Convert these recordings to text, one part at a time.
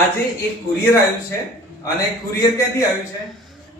આજે એક કુરિયર આવ્યું છે અને કુરિયર ક્યાંથી આવ્યું છે?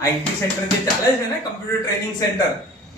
આઈટી સેન્ટર જે ચાલે છે ને, કમ્પ્યુટર ટ્રેનિંગ સેન્ટર,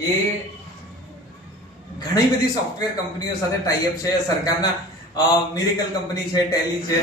એ ઘણી બધી સોફ્ટવેર કંપનીઓ સાથે ટાઈઅપ છે. સરકારના મિરેકલ કંપની છે, ટેલી છે.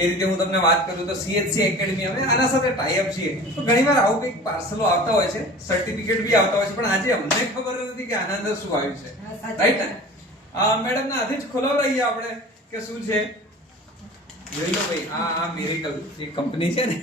એ રીતે હું તમને વાત કરું તો CHC એકેડમી, અમે આના સાથે ટાઈઅપ છીએ. તો ઘણીવાર આવું કંઈક પાર્સલો આવતા હોય છે, સર્ટિફિકેટ બી આવતા હોય છે, પણ આજે અમને ખબર નથી કે આના અંદર શું આવ્યું છે. રાઈટ ને? મેડમ ના હાથે જ ખોલાવડાવીએ આપણે કે શું છે. જોઈ લો ભાઈ, આ મિરેકલ જે કંપની છે ને,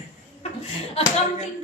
અકાઉન્ટિંગ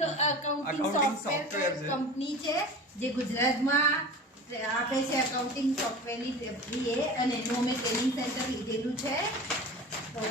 સોફ્ટવેર કંપની છે જે ગુજરાતમાં આપે છે અકાઉન્ટિંગ સોફ્ટવેરની ફ્રી અને એનું અમે ટ્રેનિંગ સેન્ટર લીધેલું છે. તો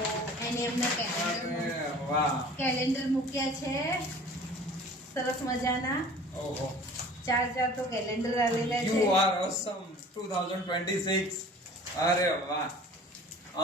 એને એમને કેલેન્ડર મૂક્યા છે સરસ મજાના. ઓહો, 4 તો કેલેન્ડર આવેલા છે. યુ આર ઓસમ 2026. અરે વાહ.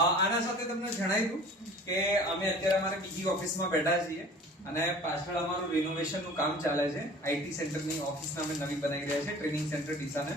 આના સાથે તમને જણાવી દઉં કે અમે અત્યારે અમારે બીજી ઓફિસમાં બેઠા છીએ અને પાછળ અમારું રિનોવેશન નું કામ ચાલે છે. આઈટી સેન્ટરની ઓફિસ અમે નવી બનાવી રહ્યા છે, ટ્રેનિંગ સેન્ટર ડીસાને.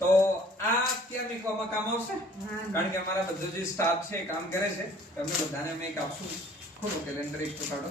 તો આ ક્યાં મૂકવામાં કામ આવશે? કારણ કે અમારા બધો જે સ્ટાફ છે કામ કરે છે, એમને બધાને અમે એક આપશું. ખોલો કેલેન્ડર એક તો કાઢો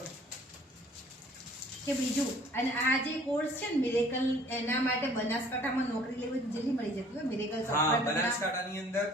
કે બીજું. અને આ જે કોર્સ છે ને મિરેકલ, એના માટે બનાસકાંઠામાં નોકરી લેવી જલ્દી મળી જતી હોય. મિરેકલ હા, સોફ્ટવેર બનાસકાંઠાની અંદર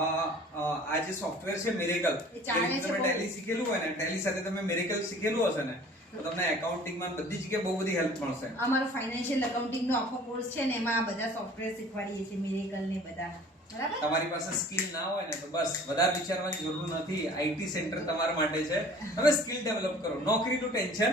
આ જે સોફ્ટવેર છે મિરેકલ, તમે ટેલી શીખેલું હોય ને, ટેલી સાથે તમે મિરેકલ શીખેલું હશે ને, તો તમને એકાઉન્ટિંગમાં બધી જગ્યાએ બહુ બધી હેલ્પ મળશે. અમારો ફાઇનાન્શિયલ એકાઉન્ટિંગ નો આખો કોર્સ છે ને, એમાં આ બધા સોફ્ટવેર શીખવાડીએ છીએ, મિરેકલ ને બધા. બરાબર? તમારી પાસે સ્કિલ ના હોય ને તો બસ વધારે વિચારવાની જરૂર નથી. આઈટી સેન્ટર તમારા માટે છે. હવે સ્કિલ ડેવલપ કરો. નોકરીનું ટેન્શન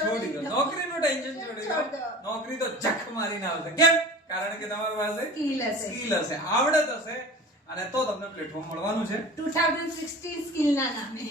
છોડી દો. નોકરીનું ટેન્શન છોડી દો. નોકરી તો જખ મારીને આવશે. કેમ? કારણ કે તમારી પાસે સ્કિલ હશે, આવડત હશે, અને તો તમને પ્લેટફોર્મ મળવાનું છે. 2016 સ્કિલ ના નામે.